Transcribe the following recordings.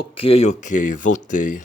Ok, voltei.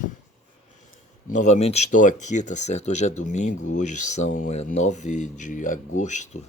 Novamente estou aqui, tá certo? Hoje é domingo, hoje são 9 de agosto.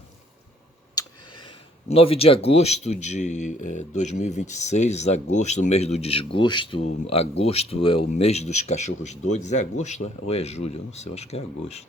9 de agosto de 2026, agosto, mês do desgosto. Agosto é o mês dos cachorros doidos. É agosto, é? Ou é julho? Eu não sei, eu acho que é agosto.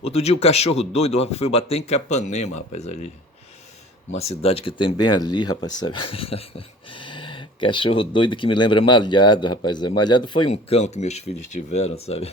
Outro dia o cachorro doido foi bater em Capanema, rapaz, ali. Uma cidade que tem bem ali, rapaz, sabe? Cachorro doido que me lembra Malhado, rapaz. Malhado foi um cão que meus filhos tiveram, sabe?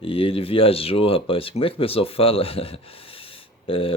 E ele viajou, rapaz. Como é que o pessoal fala?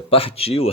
Partiu.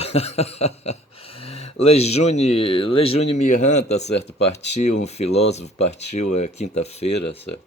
Lejune Miran, tá certo? Partiu, um filósofo partiu quinta-feira, certo?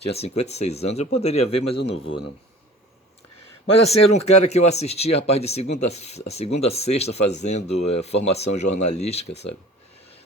Tinha 56 anos, eu poderia ver, mas eu não vou, não. Mas assim, era um cara que eu assistia, rapaz, de segunda a sexta, fazendo formação jornalística, sabe?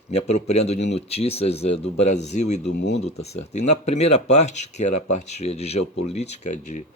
Me apropriando de notícias do Brasil e do mundo, tá certo? E na primeira parte, que era a parte de geopolítica, de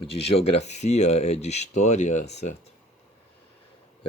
geografia, de história, certo?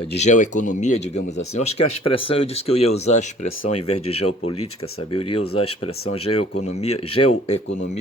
De geoeconomia, digamos assim. Eu acho que a expressão, eu disse que eu ia usar a expressão ao invés de geopolítica, sabe? Eu iria usar a expressão geoeconomia,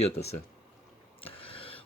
tá certo?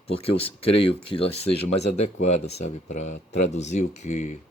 Porque eu creio que ela seja mais adequada, sabe, para traduzir o que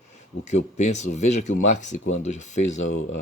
eu penso. Veja que o Marx, quando fez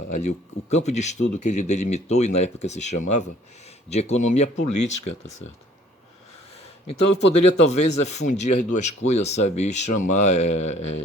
ali o campo de estudo que ele delimitou, e na época se chamava, de economia política, tá certo? Então eu poderia talvez fundir as duas coisas, sabe, e chamar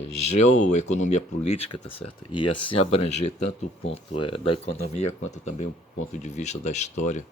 geoeconomia política, tá certo? E assim abranger tanto o ponto da economia quanto também o ponto de vista da história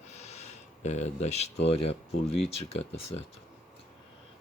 política, tá certo?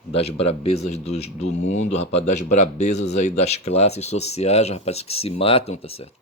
Das brabezas do mundo, rapaz, das brabezas aí das classes sociais, rapaz, que se matam, tá certo?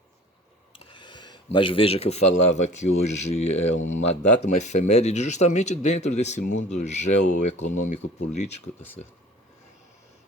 Mas veja que eu falava que hoje é uma data, uma efeméride, justamente dentro desse mundo geoeconômico político, tá certo?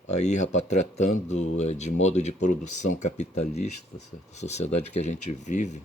Aí, rapaz, tratando de modo de produção capitalista, tá certo? A sociedade que a gente vive,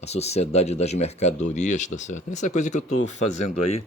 a sociedade das mercadorias, tá certo? Essa coisa que eu estou fazendo aí,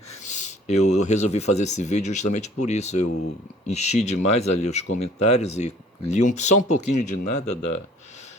eu resolvi fazer esse vídeo justamente por isso. Eu enchi demais ali os comentários e li só um pouquinho de nada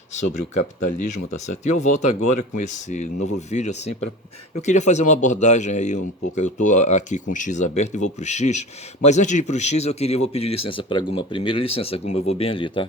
sobre o capitalismo, tá certo? E eu volto agora com esse novo vídeo assim para eu queria fazer uma abordagem aí um pouco. Eu estou aqui com o X aberto e vou para o X, mas antes de ir para o X vou pedir licença para a Guma primeiro. Licença, Guma, eu vou bem ali, tá?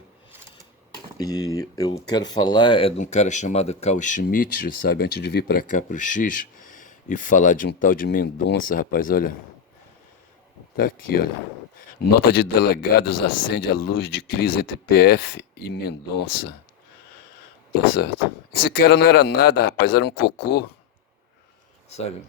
E eu quero falar de um cara chamado Carl Schmitt, sabe? Antes de vir para cá para o X e falar de um tal de Mendonça, rapaz, olha. Tá aqui, olha. Nota de delegados acende a luz de crise entre PF e Mendonça. Tá certo. Esse cara não era nada, rapaz, era um cocô, sabe?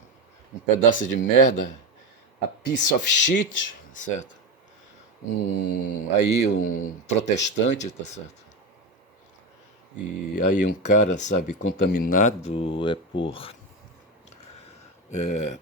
Um pedaço de merda. A piece of shit, certo? Um protestante, tá certo? E aí um cara, sabe, contaminado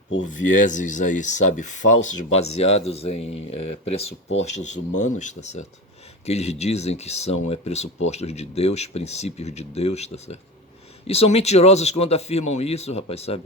por vieses aí, sabe, falsos, baseados em pressupostos humanos, tá certo? Que eles dizem que são pressupostos de Deus, princípios de Deus, tá certo? E são mentirosos quando afirmam isso, rapaz, sabe?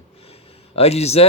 Aí eles dizem,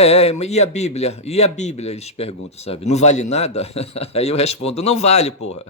e a Bíblia? E a Bíblia? Eles perguntam, sabe? Não vale nada? Aí eu respondo, não vale, porra.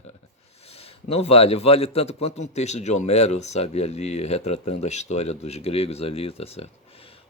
Não vale, vale tanto quanto um texto de Homero, sabe, ali retratando a história dos gregos ali, tá certo?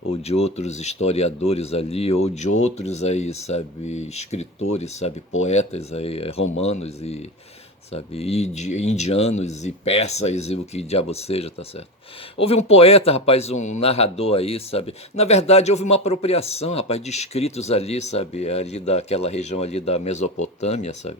Ou de outros historiadores ali, ou de outros aí, sabe, escritores, sabe, poetas aí, romanos e, sabe, indianos e persas e o que diabo seja, tá certo? Houve um poeta, rapaz, um narrador aí, sabe? Na verdade, houve uma apropriação, rapaz, de escritos ali, sabe, ali daquela região ali da Mesopotâmia, sabe?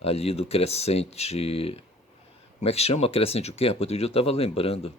Ali do crescente. Como é que chama? Crescente o quê? Rapaz, outro dia eu estava lembrando.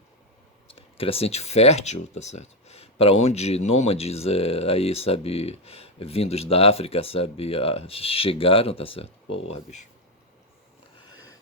Crescente fértil, tá certo? Para onde nômades aí, sabe, vindos da África, sabe, chegaram, tá certo? Porra, bicho.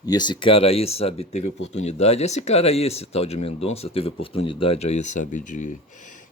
E esse cara aí, sabe, teve oportunidade. Esse cara aí, esse tal de Mendonça, teve oportunidade aí, sabe, de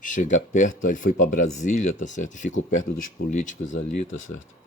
chegar perto. Aí foi para Brasília, tá certo? E ficou perto dos políticos ali, tá certo?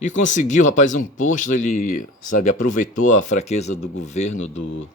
E conseguiu, rapaz, um posto. Ele, sabe, aproveitou a fraqueza do governo do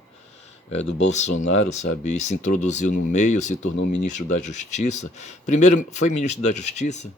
Bolsonaro, sabe, e se introduziu no meio, se tornou ministro da Justiça. Primeiro foi ministro da Justiça,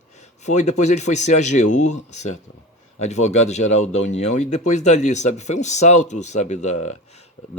depois ele foi ser AGU, certo? Advogado-geral da União, e depois dali, sabe, foi um salto, sabe, da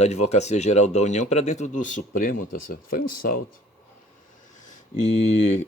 Advocacia Geral da União para dentro do Supremo, tá certo? Foi um salto. E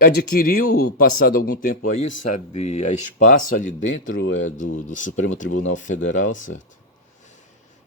adquiriu, passado algum tempo aí, sabe, a espaço ali dentro do Supremo Tribunal Federal, certo?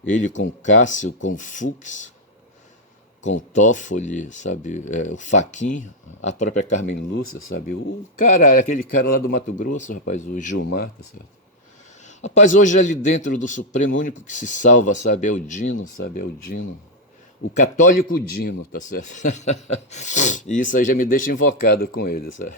Ele com Cássio, com Fux, com o Toffoli, sabe, o Fachin, a própria Carmen Lúcia, sabe, o cara, aquele cara lá do Mato Grosso, rapaz, o Gilmar, tá certo? Rapaz, hoje ali dentro do Supremo, o único que se salva, sabe, é o Dino, sabe, é o Dino. O católico Dino, tá certo? E isso aí já me deixa invocado com ele, sabe?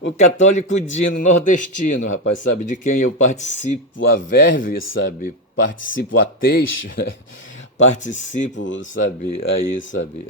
O católico Dino, nordestino, rapaz, sabe? De quem eu participo a verve, sabe? Participo a teixe, participo, sabe? Aí, sabe?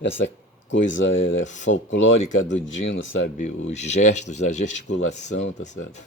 Essa coisa folclórica do Dino, sabe? Os gestos, a gesticulação, tá certo?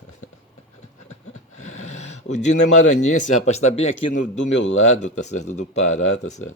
O Dino é maranhense, rapaz, tá bem aqui do meu lado, tá certo? Do Pará, tá certo?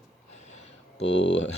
Porra.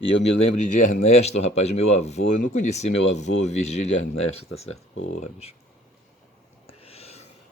E eu me lembro de Ernesto, rapaz, meu avô. Eu não conheci meu avô, Virgílio Ernesto, tá certo? Porra, bicho.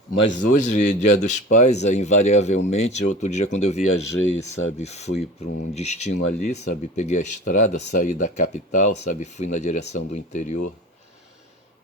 Mas hoje, Dia dos Pais, invariavelmente, outro dia quando eu viajei, sabe, fui para um destino ali, sabe, peguei a estrada, saí da capital, sabe, fui na direção do interior.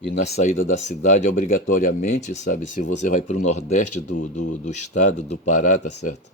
E na saída da cidade, obrigatoriamente, sabe, se você vai para o nordeste do estado, do Pará, tá certo?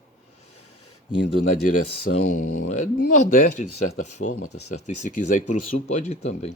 Indo na direção do nordeste, de certa forma, tá certo? E se quiser ir para o sul, pode ir também.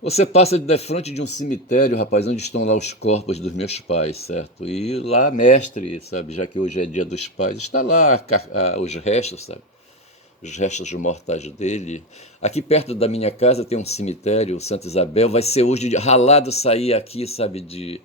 Você passa de frente de um cemitério, rapaz, onde estão lá os corpos dos meus pais, certo? E lá, mestre, sabe, já que hoje é dia dos pais, está lá os restos, sabe? Os restos mortais dele. Aqui perto da minha casa tem um cemitério, Santa Isabel. Vai ser hoje ralado sair aqui, sabe,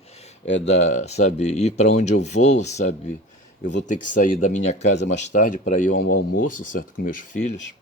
sabe, ir para onde eu vou, sabe? Eu vou ter que sair da minha casa mais tarde para ir ao almoço, certo, com meus filhos.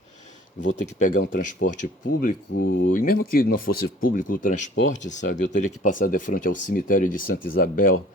Vou ter que pegar um transporte público, e mesmo que não fosse público o transporte, sabe, eu teria que passar de frente ao cemitério de Santa Isabel,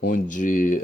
onde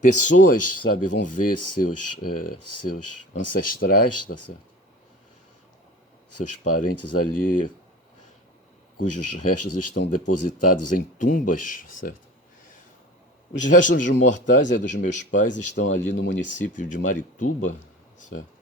pessoas, sabe, vão ver seus ancestrais, tá certo? Seus parentes ali, cujos restos estão depositados em tumbas, certo? Os restos mortais dos meus pais estão ali no município de Marituba, certo?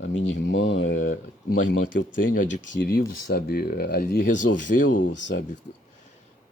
A minha irmã, uma irmã que eu tenho, adquiriu, sabe, ali resolveu, sabe,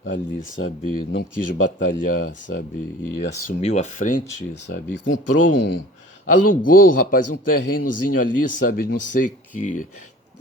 ali, sabe, não quis batalhar, sabe, e assumiu a frente, sabe, e comprou alugou, rapaz, um terrenozinho ali, sabe, não sei que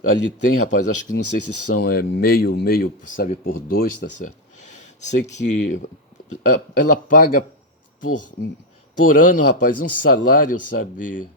ali tem, rapaz, acho que não sei se são meio, sabe, por dois, tá certo? Sei que ela paga por, por ano, rapaz, um salário, sabe,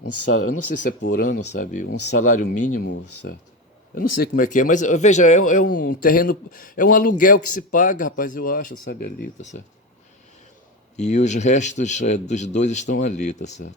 eu não sei se é por ano, sabe, um salário mínimo, certo? Eu não sei como é que é, mas veja, é um terreno, é um aluguel que se paga, rapaz, eu acho, sabe, ali, tá certo? E os restos dos dois estão ali, tá certo?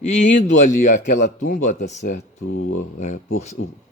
E indo ali àquela tumba, tá certo?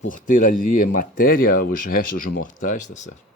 Por ter ali matéria, os restos mortais, tá certo?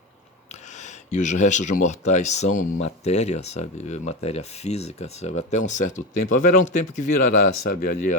E os restos mortais são matéria, sabe? Matéria física, sabe? Até um certo tempo. Haverá um tempo que virará, sabe? Ali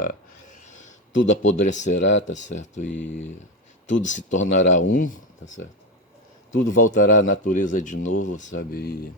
tudo apodrecerá, tá certo? E tudo se tornará um, tá certo? Tudo voltará à natureza de novo, sabe? E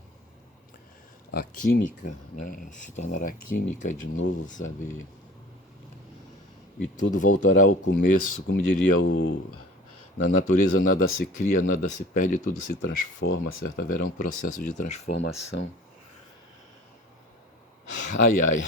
a química, né? Se tornará química de novo, sabe? E tudo voltará ao começo, como diria na natureza nada se cria, nada se perde, tudo se transforma, certo? Haverá um processo de transformação. Ai, ai.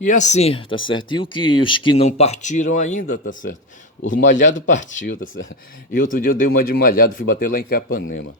E é assim, tá certo? E os que não partiram ainda, tá certo? O Malhado partiu, tá certo? E outro dia eu dei uma de Malhado, fui bater lá em Capanema.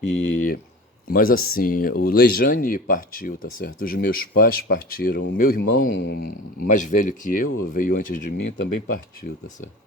E mas assim, o Lejane partiu, tá certo? Os meus pais partiram. O meu irmão, mais velho que eu, veio antes de mim, também partiu, tá certo?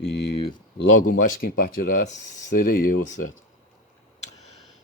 E logo mais quem partirá serei eu, certo?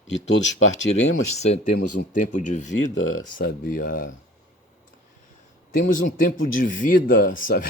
E todos partiremos, temos um tempo de vida, sabe? Temos um tempo de vida, sabe?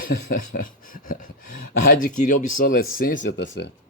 A adquirir obsolescência, tá certo?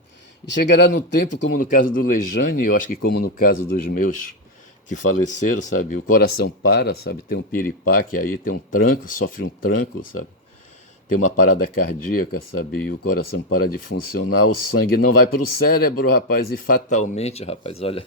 E chegará no tempo, como no caso do Lejane, eu acho que como no caso dos meus que faleceram, sabe? O coração para, sabe? Tem um piripaque aí, tem um tranco, sofre um tranco, sabe? Tem uma parada cardíaca, sabe? E o coração para de funcionar, o sangue não vai para o cérebro, rapaz, e fatalmente, rapaz, olha,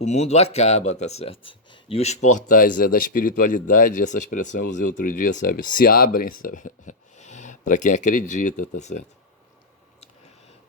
o mundo acaba, tá certo? E os portais da espiritualidade, essa expressão eu usei outro dia, sabe? Se abrem, sabe? Para quem acredita, tá certo?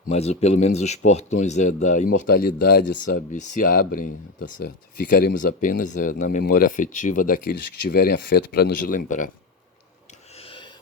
Mas pelo menos os portões da imortalidade, sabe, se abrem, tá certo? Ficaremos apenas na memória afetiva daqueles que tiverem afeto para nos lembrar.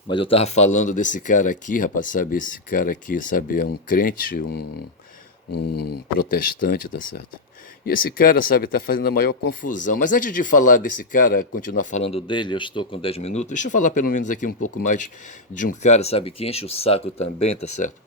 Mas eu estava falando desse cara aqui, rapaz, sabe? Esse cara aqui, sabe, é um crente, um protestante, tá certo? E esse cara, sabe, está fazendo a maior confusão. Mas antes de falar desse cara, continuar falando dele, eu estou com 10 minutos, deixa eu falar pelo menos aqui um pouco mais de um cara, sabe, que enche o saco também, tá certo?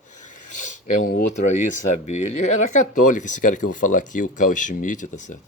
É um outro aí, sabe? Ele era católico, esse cara que eu vou falar aqui, o Carl Schmitt, tá certo?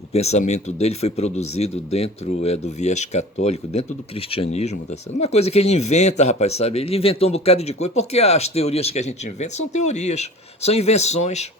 O pensamento dele foi produzido dentro do viés católico, dentro do cristianismo, tá certo? Uma coisa que ele inventa, rapaz, sabe? Ele inventou um bocado de coisa, porque as teorias que a gente inventa são teorias, são invenções,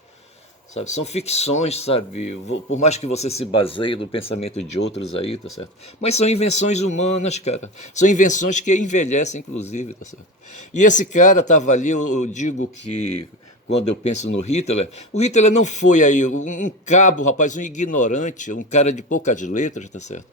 sabe? São ficções, sabe? Por mais que você se baseie no pensamento de outros aí, tá certo? Mas são invenções humanas, cara. São invenções que envelhecem, inclusive, tá certo? E esse cara tava ali, eu digo que quando eu penso no Hitler, o Hitler não foi aí um cabo, rapaz, um ignorante, um cara de poucas letras, tá certo?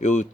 Eu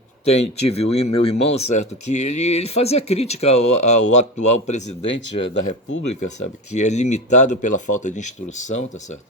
tive o meu irmão, certo, que ele fazia crítica ao atual presidente da República, sabe, que é limitado pela falta de instrução, tá certo?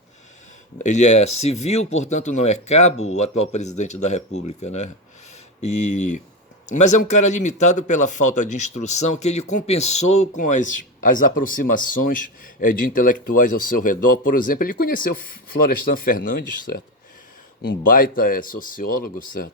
Ele é civil, portanto não é cabo, o atual presidente da República, né? E, mas é um cara limitado pela falta de instrução que ele compensou com as aproximações de intelectuais ao seu redor. Por exemplo, ele conheceu Florestan Fernandes, certo? Um baita sociólogo, certo?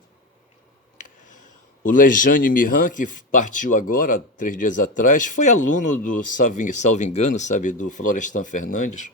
O Lejane Mihan, que partiu agora, 3 dias atrás, foi aluno do, salvo engano, sabe, do Florestan Fernandes.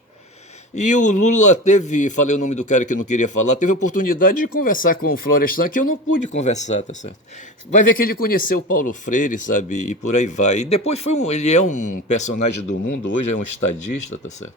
E o Lula teve, falei o nome do cara que eu não queria falar, teve a oportunidade de conversar com o Florestan, que eu não pude conversar, tá certo? Vai ver que ele conheceu o Paulo Freire, sabe? E por aí vai. E depois ele é um personagem do mundo, hoje é um estadista, tá certo?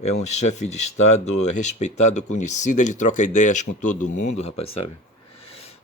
É um chefe de Estado respeitado, conhecido, ele troca ideias com todo mundo, rapaz, sabe?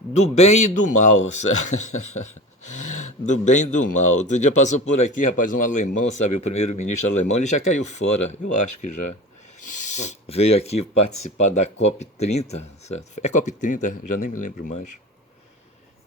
Do bem e do mal, sabe? Do bem e do mal. Outro dia passou por aqui, rapaz, um alemão, sabe? O primeiro-ministro alemão, ele já caiu fora, eu acho que já. Veio aqui participar da COP30, certo? É COP30? Já nem me lembro mais.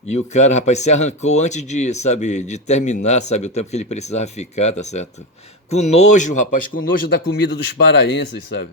E o cara, rapaz, se arrancou antes de, sabe, de terminar, sabe, o tempo que ele precisava ficar, tá certo? Com nojo, rapaz, com nojo da comida dos paraenses, sabe?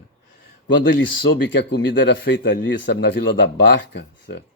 Quando ele soube que a comida era feita ali, sabe, na Vila da Barca, certo?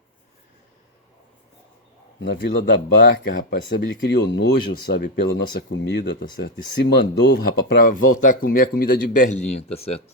Na Vila da Barca, rapaz, sabe, ele criou nojo, sabe, pela nossa comida, tá certo? E se mandou, rapaz, para voltar a comer a comida de Berlim, tá certo?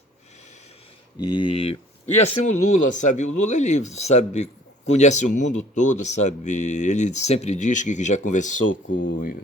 E, e assim o Lula, sabe? O Lula, ele, sabe, conhece o mundo todo, sabe? Ele sempre diz que já conversou com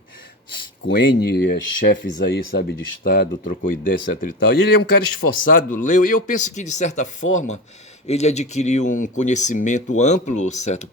N chefes aí, sabe, de Estado, trocou ideia, etc e tal. E ele é um cara esforçado, leu, e eu penso que, de certa forma, ele adquiriu um conhecimento amplo, certo?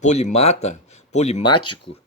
Polimático,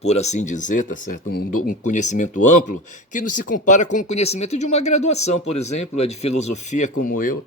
por assim dizer, tá certo? Um conhecimento amplo que não se compara com o conhecimento de uma graduação, por exemplo, de filosofia como eu,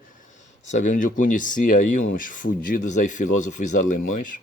sabe, onde eu conheci aí uns fudidos aí filósofos alemães,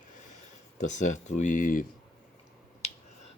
tá certo? E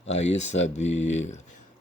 aí, sabe,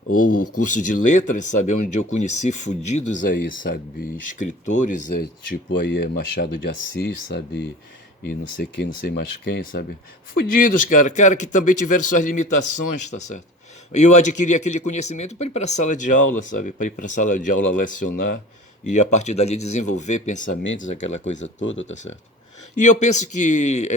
ou o curso de letras, sabe, onde eu conheci fudidos aí, sabe, escritores, tipo aí Machado de Assis, sabe, e não sei quem, não sei mais quem, sabe, fudidos, cara que também tiveram suas limitações, tá certo? E eu adquiri aquele conhecimento para ir para a sala de aula, sabe, para ir para a sala de aula lecionar e a partir dali desenvolver pensamentos, aquela coisa toda, tá certo? E eu penso que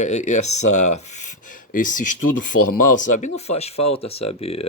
esse estudo formal, sabe, não faz falta, sabe,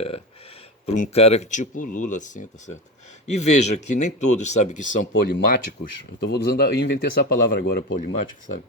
para um cara tipo o Lula, assim, tá certo? E veja que nem todos, sabe, que são polimáticos, eu estou usando, eu inventei essa palavra agora, polimático, sabe?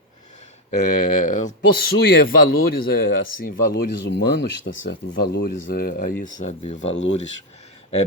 Possuem valores, assim, valores humanos, tá certo? Valores aí, sabe, valores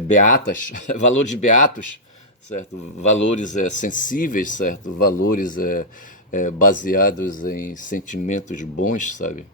beatas, valores beatos, certo? Valores sensíveis, certo? Valores baseados em sentimentos bons, sabe?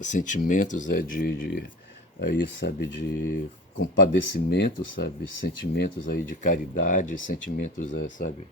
Sentimentos aí, sabe, de compadecimento, sabe? Sentimentos aí de caridade, sentimentos, sabe,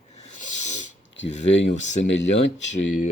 que veem o semelhante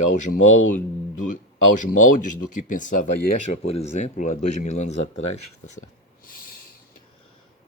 aos moldes do que pensava Yeshua, por exemplo, há 2000 anos atrás, tá certo?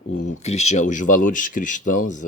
Os valores cristãos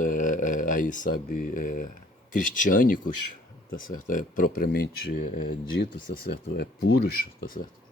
aí, sabe, cristiânicos, tá certo? É propriamente dito, tá certo? É puros, tá certo?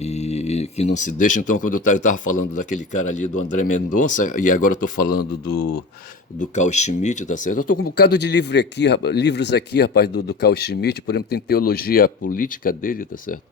E que não se deixa. Então, quando eu estava falando daquele cara ali, do André Mendonça, e agora eu estou falando do Carl Schmitt, tá certo? Eu estou com um bocado de livros aqui, rapaz, do Carl Schmitt. Por exemplo, tem Teologia Política dele, tá certo?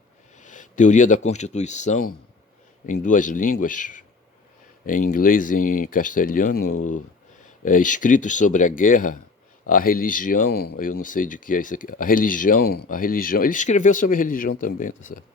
Teoria da Constituição, em duas línguas, em inglês e em castelhano, escritos sobre a guerra, a religião, eu não sei de que é isso aqui, a religião, ele escreveu sobre religião também, tá certo?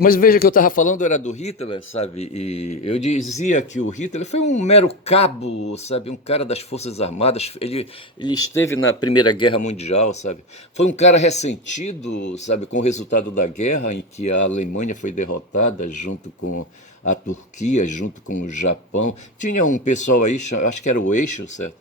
Mas veja que eu estava falando era do Hitler, sabe? E eu dizia que o Hitler foi um mero cabo, sabe? Um cara das Forças Armadas. Ele esteve na Primeira Guerra Mundial, sabe? Foi um cara ressentido, sabe? Com o resultado da guerra, em que a Alemanha foi derrotada junto com a Turquia, junto com o Japão. Tinha um pessoal aí, acho que era o Eixo, certo?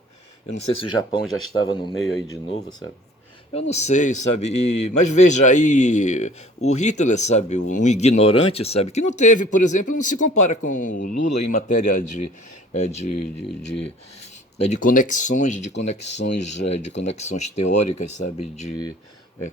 Eu não sei se o Japão já estava no meio aí de novo, sabe? Eu não sei, sabe? Mas veja aí, o Hitler, sabe, um ignorante, sabe, que não teve, por exemplo, não se compara com o Lula em matéria eh, de, de, de, de conexões teóricas, sabe,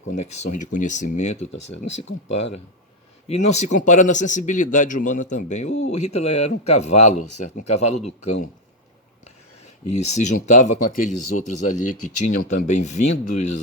conexões de conhecimento, tá certo? Não se compara. E não se compara na sensibilidade humana também. O Hitler era um cavalo, certo? Um cavalo do cão e se juntava com aqueles outros ali que tinham também vindos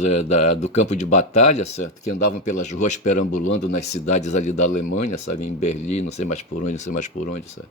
do campo de batalha, certo? Que andavam pelas ruas perambulando nas cidades ali da Alemanha, sabe? Em Berlim, não sei mais por onde, não sei mais por onde, sabe?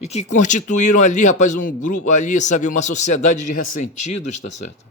E que constituíram ali, rapaz, um grupo ali, sabe? Uma sociedade de ressentidos, tá certo?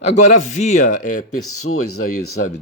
Agora havia pessoas aí, sabe,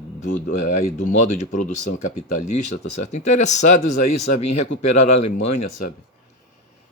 aí do modo de produção capitalista, tá certo? Interessadas aí, sabe, em recuperar a Alemanha, sabe?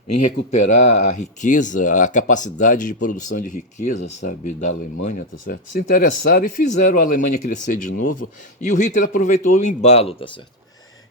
Em recuperar a riqueza, a capacidade de produção de riqueza, sabe, da Alemanha, tá certo? Se interessaram e fizeram a Alemanha crescer de novo, e o Hitler aproveitou o embalo, tá certo?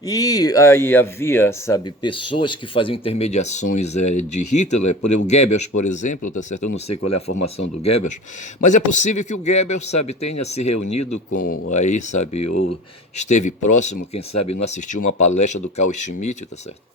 E aí havia, sabe, pessoas que faziam intermediações de Hitler, o Goebbels, por exemplo, tá certo? Eu não sei qual é a formação do Goebbels, mas é possível que o Goebbels, sabe, tenha se reunido com, aí, sabe, ou esteve próximo, quem sabe, não assistiu uma palestra do Carl Schmitt, tá certo?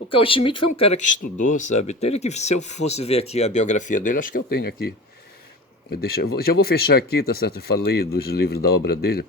O Carl Schmitt foi um cara que estudou, sabe? Teria que, se eu fosse ver aqui a biografia dele, acho que eu tenho aqui. Já vou fechar aqui, tá certo? Eu falei dos livros da obra dele.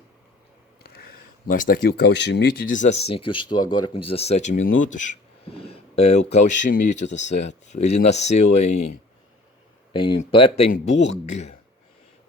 Mas está aqui o Carl Schmitt, diz assim, que eu estou agora com 17 minutos. O Carl Schmitt, tá certo? Ele nasceu em Plettenburg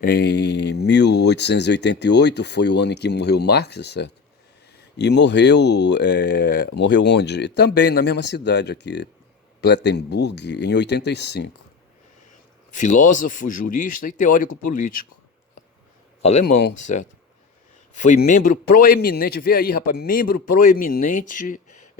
em 1888, foi o ano em que morreu Marx, tá certo? E morreu onde? Também na mesma cidade aqui, Plettenburg, em 85. Filósofo, jurista e teórico político. Alemão, certo? Foi membro proeminente, vê aí, rapaz, membro proeminente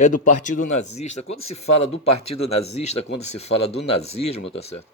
do Partido Nazista. Quando se fala do Partido Nazista, quando se fala do nazismo, tá certo?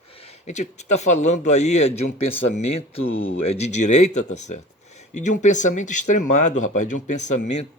A gente está falando aí de um pensamento de direita, tá certo? E de um pensamento extremado, rapaz, de um pensamento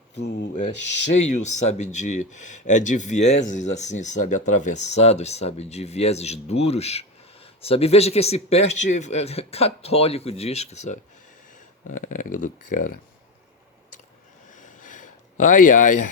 cheio, sabe, de vieses, assim, sabe, atravessados, sabe, de vieses duros, sabe? Veja que esse peste é católico diz que, sabe? Do cara. Ai, ai.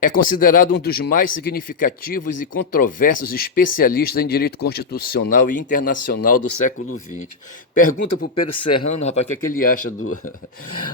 É considerado um dos mais significativos e controversos especialistas em direito constitucional e internacional do século XX. Pergunta para o Pedro Serrano, rapaz, o que é que ele acha do.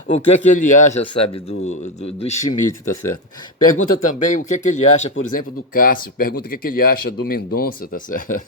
O que é que ele acha, sabe, do Schmitt, tá certo? Pergunta também o que é que ele acha, por exemplo, do Cássio. Pergunta o que é que ele acha do Mendonça, tá certo?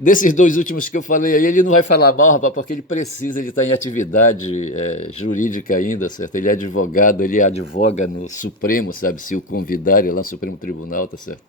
Desses dois últimos que eu falei aí, ele não vai falar mal, rapaz, porque ele precisa, ele está em atividade jurídica ainda, certo? Ele é advogado, ele advoga no Supremo, sabe? Se o convidarem lá no Supremo Tribunal, tá certo?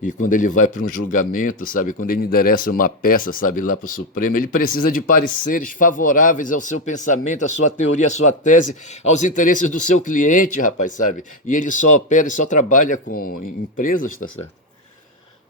E quando ele vai para um julgamento, sabe, quando ele endereça uma peça, sabe, lá para o Supremo, ele precisa de pareceres favoráveis ao seu pensamento, à sua teoria, à sua tese, aos interesses do seu cliente, rapaz, sabe? E ele só opera e só trabalha com empresas, tá certo?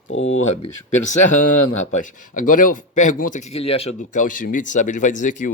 Porra, bicho. Pedro Serrano, rapaz. Agora eu pergunto o que ele acha do Carl Schmitt, sabe? Ele vai dizer que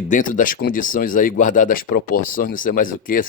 dentro das condições aí, guardadas as proporções, não sei mais o que,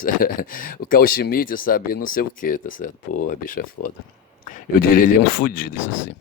o Carl Schmitt, sabe? Não sei o que, tá certo? Porra, bicho, é foda. Eu diria ele é um fudido, isso assim.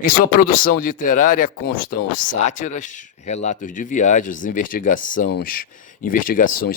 Em sua produção literária constam sátiras, relatos de viagens, investigações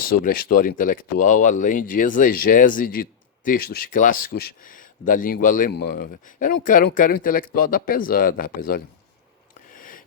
sobre a história intelectual, além de exegese de textos clássicos da língua alemã. Era um cara intelectual da pesada, rapaz, olha.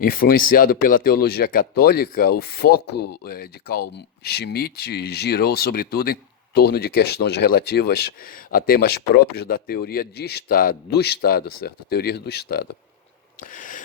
Influenciado pela teologia católica, o foco de Carl Schmitt girou sobretudo em torno de questões relativas a temas próprios da teoria de Estado, do Estado, certo? Teorias do Estado,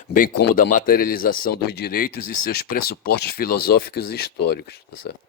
bem como da materialização dos direitos e seus pressupostos filosóficos e históricos, tá certo?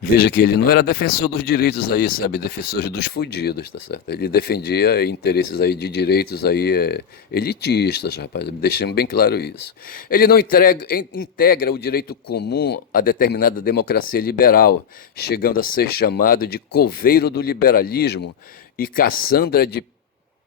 Veja que ele não era defensor dos direitos aí, sabe, defensor dos fudidos, tá certo? Ele defendia interesses aí de direitos aí elitistas, rapaz, deixando bem claro isso. Ele não integra o direito comum a determinada democracia liberal, chegando a ser chamado de coveiro do liberalismo e Cassandra de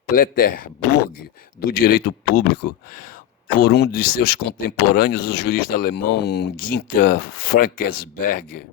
Pletterburg do direito público, por um de seus contemporâneos, o jurista alemão Günther Frankensberg.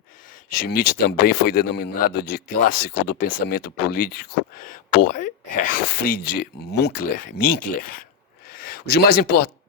Schmitt também foi denominado de clássico do pensamento político por Herfried Münkler.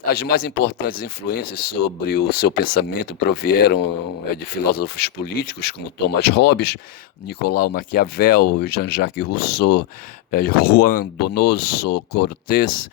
As mais importantes influências sobre o seu pensamento provieram de filósofos políticos como Thomas Hobbes, Nicolau Maquiavel, Jean-Jacques Rousseau, Juan Donoso Cortés,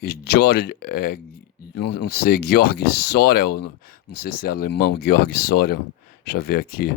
George, não sei, Georg Sorel, não sei se é alemão, Georg Sorel, deixa eu ver aqui.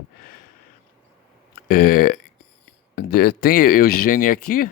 Tem Eugênio aqui?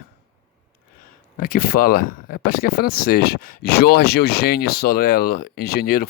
Aqui fala, parece que é francês. Georges Eugène Sorel, engenheiro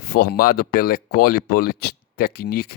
formado pela École Polytechnique,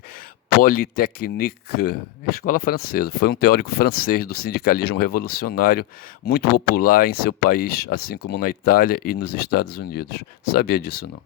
escola francesa. Foi um teórico francês do sindicalismo revolucionário, muito popular em seu país, assim como na Itália e nos Estados Unidos. Não sabia disso, não.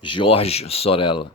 Georges Sorel.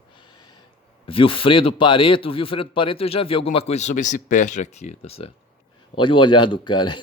Vilfredo Pareto eu já vi alguma coisa sobre esse peste aqui, tá certo? Olha o olhar do cara.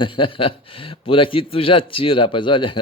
Por aqui tu já tira, rapaz, olha.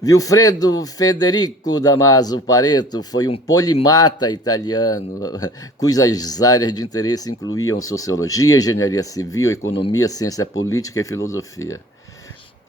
Vilfredo Federico Damaso Pareto foi um polimata italiano, cujas áreas de interesse incluíam sociologia, engenharia civil, economia, ciência política e filosofia.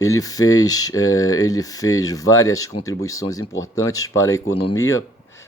Ele fez várias contribuições importantes para a economia,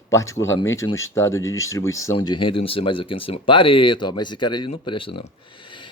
particularmente no estado de distribuição de renda e não sei mais o que, não sei mais. Pareto, mas esse cara ele não presta, não.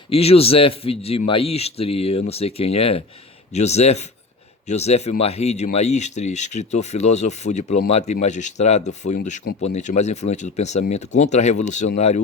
E Joseph de Maistre, eu não sei quem é, Joseph Marie de Maistre, escritor, filósofo, diplomata e magistrado, foi um dos componentes mais influentes do pensamento contra-revolucionário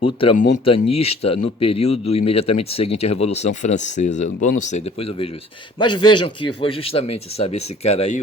ultramontanista no período imediatamente seguinte à Revolução Francesa. Bom, não sei, depois eu vejo isso. Mas vejam que foi justamente, sabe, esse cara aí,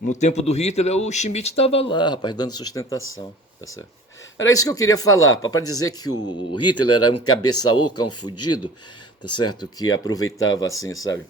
no tempo do Hitler, o Schmitt estava lá, rapaz, dando sustentação, tá certo? Era isso que eu queria falar, para dizer que o Hitler era um cabeça oca, um fudido, tá certo? Que aproveitava assim, sabe?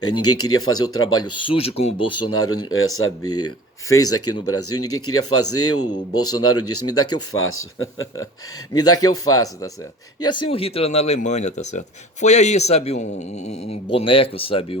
Ninguém queria fazer o trabalho sujo como o Bolsonaro, sabe, fez aqui no Brasil. Ninguém queria fazer, o Bolsonaro disse, me dá que eu faço. Me dá que eu faço, tá certo? E assim o Hitler na Alemanha, tá certo? Foi aí, sabe, um boneco, sabe,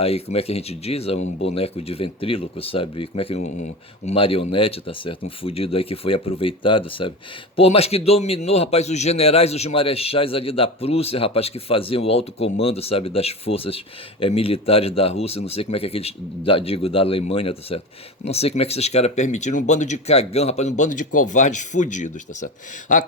aí como é que a gente diz? Um boneco de ventríloco, sabe? Como é que um marionete, tá certo? Um fudido aí que foi aproveitado, sabe? Pô, mas que dominou, rapaz, os generais, os marechais ali da Prússia, rapaz, que faziam o alto comando, sabe, das forças militares da Rússia, não sei como é que aqueles, da Alemanha, tá certo? Não sei como é que esses caras permitiram, um bando de cagão, rapaz, um bando de covardes fudidos, tá certo?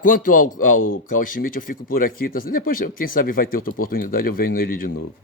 Quanto ao Carl Schmitt, eu fico por aqui, tá certo? Depois, quem sabe vai ter outra oportunidade, eu venho nele de novo.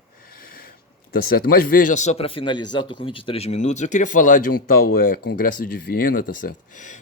Tá certo? Mas veja, só para finalizar, estou com 23 minutos, eu queria falar de um tal Congresso de Viena, tá certo?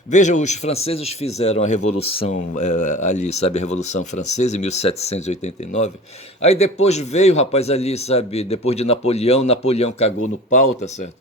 Veja, os franceses fizeram a Revolução ali, sabe, a Revolução Francesa em 1789, aí depois veio, rapaz, ali, sabe, depois de Napoleão cagou no pau, tá certo?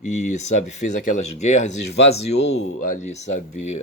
E, sabe, fez aquelas guerras, esvaziou ali, sabe,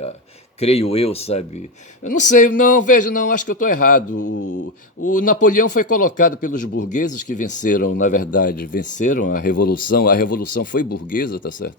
creio eu, sabe? Eu não sei, não, veja, não, acho que eu estou errado. O Napoleão foi colocado pelos burgueses que venceram, na verdade, venceram a Revolução foi burguesa, tá certo?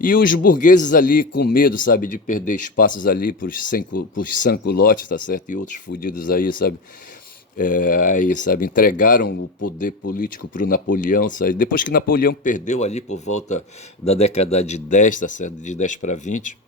E os burgueses ali com medo, sabe, de perder espaços ali por sans-culottes, tá certo? E outros fudidos aí, sabe? Aí, sabe, entregaram o poder político para o Napoleão, sabe? Depois que Napoleão perdeu ali por volta da década de 10, tá certo? De 10 para 20,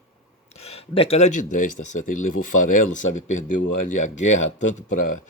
década de 10, tá certo? Ele levou farelo, sabe? Perdeu ali a guerra, tanto para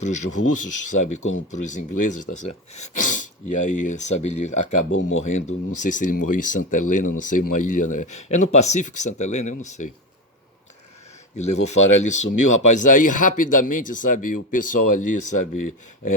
os russos, sabe? Como para os ingleses, tá certo? E aí, sabe, ele acabou morrendo, não sei se ele morreu em Santa Helena, não sei, uma ilha, né? É no Pacífico, Santa Helena? Eu não sei. E levou farelo e sumiu, rapaz. Aí, rapidamente, sabe, o pessoal ali, sabe,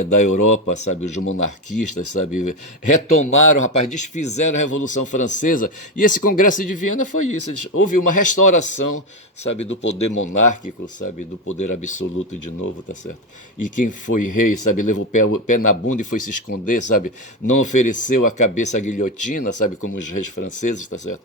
da Europa, sabe, os monarquistas, sabe, retomaram, rapaz, desfizeram a Revolução Francesa. E esse Congresso de Viena foi isso. Houve uma restauração, sabe, do poder monárquico, sabe, do poder absoluto de novo, tá certo? E quem foi rei, sabe, levou o pé na bunda e foi se esconder, sabe, não ofereceu a cabeça à guilhotina, sabe, como os reis franceses, tá certo?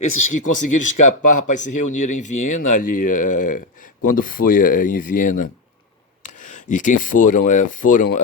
Esses que conseguiram escapar, rapaz, se reuniram em Viena ali, quando foi em Viena. E quem foram? Foram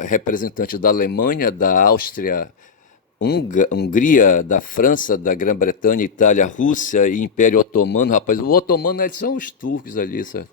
representantes da Alemanha, da Áustria, Hungria, da França, da Grã-Bretanha, Itália, Rússia e Império Otomano. Rapaz, o otomano eles são os turcos ali, sabe?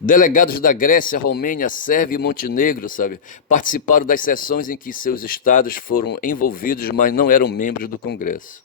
Delegados da Grécia, Romênia, Sérvia e Montenegro, sabe? Participaram das sessões em que seus estados foram envolvidos, mas não eram membros do Congresso.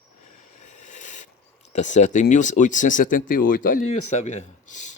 Tá certo? Em 1878, ali, sabe?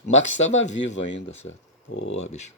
Marx estava vivo ainda, certo? Porra, bicho.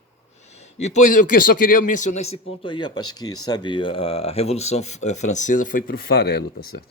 E depois eu só queria mencionar esse ponto aí, rapaz, que, sabe, a Revolução Francesa foi pro farelo, tá certo?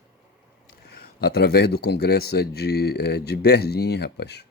Através do Congresso de Berlim, rapaz.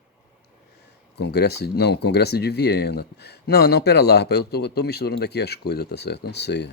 Congresso de Viena. Não, não, pera lá, rapaz, eu tô misturando aqui as coisas, tá certo? Não sei.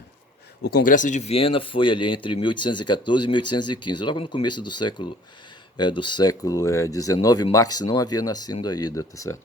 O Congresso de Viena foi ali entre 1814 e 1815, logo no começo do século XIX. Marx não havia nascido ainda, tá certo?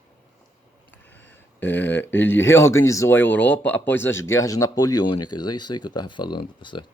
Ele reorganizou a Europa após as guerras napoleônicas, é isso aí que eu estava falando, tá certo?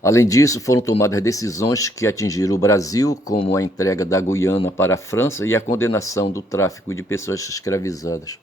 Além disso, foram tomadas decisões que atingiram o Brasil, como a entrega da Guiana para a França e a condenação do tráfico de pessoas escravizadas.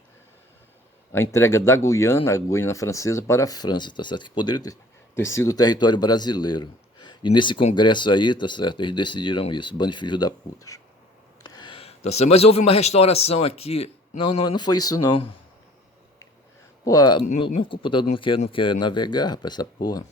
A entrega da Guiana, a Guiana francesa, para a França, tá certo? Que poderia ter sido território brasileiro. E nesse congresso aí, tá certo? Eles decidiram isso, bando de filhos da puta. Tá certo? Mas houve uma restauração aqui. Não, não, não foi isso não. Pô, meu computador não quer navegar, rapaz, essa porra.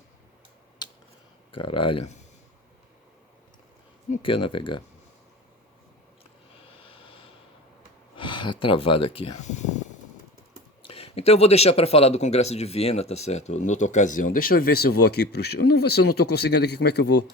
Caralho. Não quer navegar. Tá travado aqui. Então eu vou deixar para falar do Congresso de Viena, tá certo? Noutra ocasião. Deixa eu ver se eu vou aqui pro. Se eu não tô conseguindo aqui, como é que eu vou?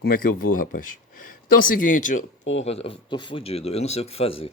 Como é que eu vou, rapaz? Então é o seguinte, porra, eu tô fudido, eu não sei o que fazer.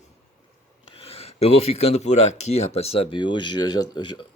Eu vou ficando por aqui, rapaz, sabe? Hoje já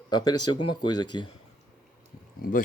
apareceu alguma coisa aqui.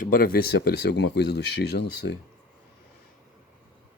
Bora ver se apareceu alguma coisa do X, eu não sei.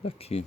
Aqui.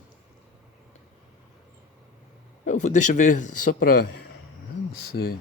Deixa eu ver, só pra. Eu não sei.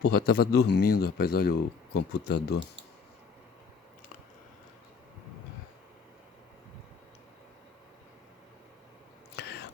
Porra, eu tava dormindo, rapaz, olha o computador.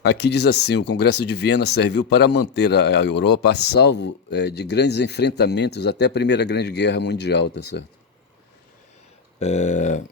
Aqui diz assim: o Congresso de Viena serviu para manter a Europa a salvo de grandes enfrentamentos até a Primeira Grande Guerra Mundial, tá certo?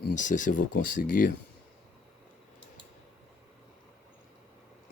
Não sei se eu vou conseguir.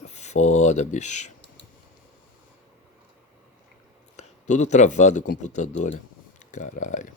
Foda, bicho. Todo travado o computador, né? Caralho.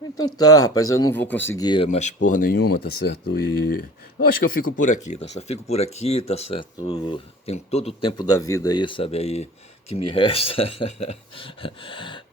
Então tá, rapaz, eu não vou conseguir mais porra nenhuma, tá certo? E eu acho que eu fico por aqui, tá certo? Fico por aqui, tá certo? Tenho todo o tempo da vida aí, sabe, aí que me resta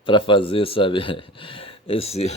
pra fazer, sabe? Esse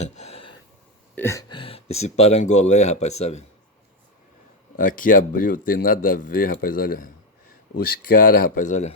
esse parangolé, rapaz, sabe? Aqui abriu, tem nada a ver, rapaz, olha. Os caras, rapaz, olha.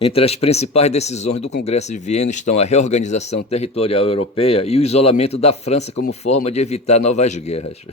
Entre as principais decisões do Congresso de Viena estão a reorganização territorial europeia e o isolamento da França como forma de evitar novas guerras.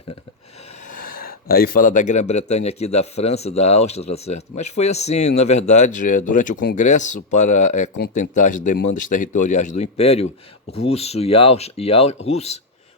Aí fala da Grã-Bretanha aqui, da França, da Áustria, tá certo? Mas foi assim, na verdade, durante o Congresso, para contentar as demandas territoriais do Império Russo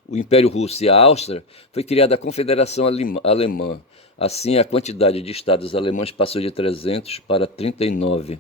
o Império Russo e a Áustria, foi criada a Confederação Alemã. Assim, a quantidade de estados alemães passou de 300 para 39.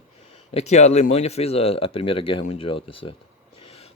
É que a Alemanha fez a Primeira Guerra Mundial, tá certo?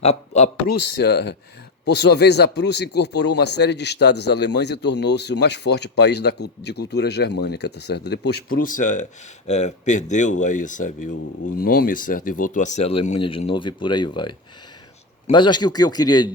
A Prússia, por sua vez, a Prússia incorporou uma série de estados alemães e tornou-se o mais forte país de cultura germânica, tá certo? Depois Prússia perdeu aí, sabe, o nome, certo, e voltou a ser Alemanha de novo e por aí vai. Mas eu acho que o que eu queria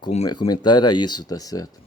comentar era isso, tá certo?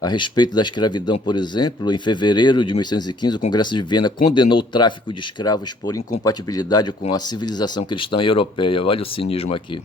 A respeito da escravidão, por exemplo, em fevereiro de 1815, o Congresso de Viena condenou o tráfico de escravos por incompatibilidade com a civilização cristã europeia. Olha o cinismo aqui.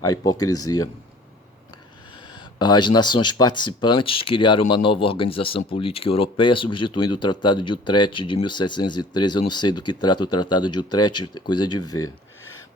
a hipocrisia. As nações participantes criaram uma nova organização política europeia, substituindo o Tratado de Utrecht de 1713. Eu não sei do que trata o Tratado de Utrecht, coisa de ver.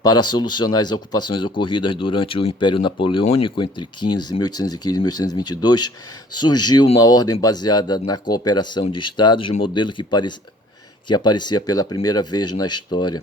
Para solucionar as ocupações ocorridas durante o Império Napoleônico, entre 1815 e 1822, surgiu uma ordem baseada na cooperação de Estados, modelo que aparecia pela primeira vez na história.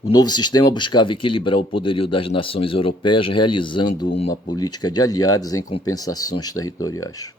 O novo sistema buscava equilibrar o poderio das nações europeias, realizando uma política de aliados em compensações territoriais.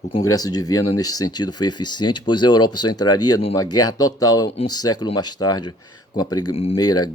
O Congresso de Viena, neste sentido, foi eficiente, pois a Europa só entraria numa guerra total um século mais tarde, com a Primeira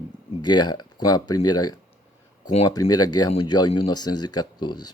Guerra Mundial em 1914.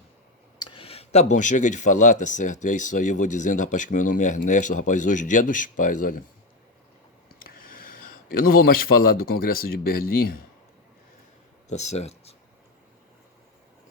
Tá bom, chega de falar, tá certo? É isso aí, eu vou dizendo, rapaz, que meu nome é Ernesto, rapaz, hoje é Dia dos Pais, olha. Eu não vou mais falar do Congresso de Berlim, tá certo?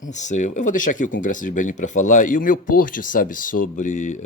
Não sei, eu vou deixar aqui o Congresso de Berlim para falar, e o meu post, sabe, sobre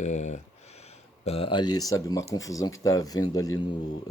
ali, sabe, uma confusão que está havendo ali no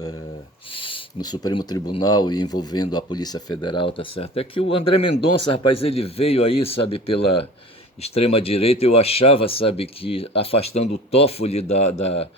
Supremo Tribunal e envolvendo a Polícia Federal, tá certo? É que o André Mendonça, rapaz, ele veio aí, sabe, pela extrema-direita, eu achava, sabe, que afastando o Toffoli do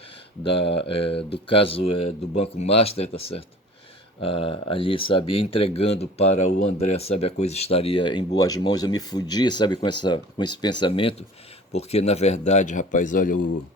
caso do Banco Master, tá certo? Ali, sabe, entregando para o André, sabe, a coisa estaria em boas mãos. Eu me fudi, sabe, com esse pensamento, porque, na verdade, rapaz, olha, o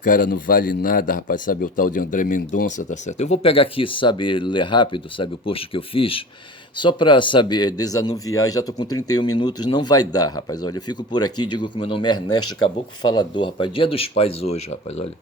cara não vale nada, rapaz, sabe, o tal de André Mendonça, tá certo? Eu vou pegar aqui, sabe, ler rápido, sabe, o post que eu fiz, só para, sabe, desanuviar, já tô com 31 minutos, não vai dar, rapaz, olha, eu fico por aqui, digo que meu nome é Ernesto, Caboclo Falador, rapaz, Dia dos Pais hoje, rapaz, olha.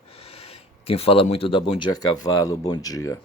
Quem fala muito dá bom dia cavalo, bom dia.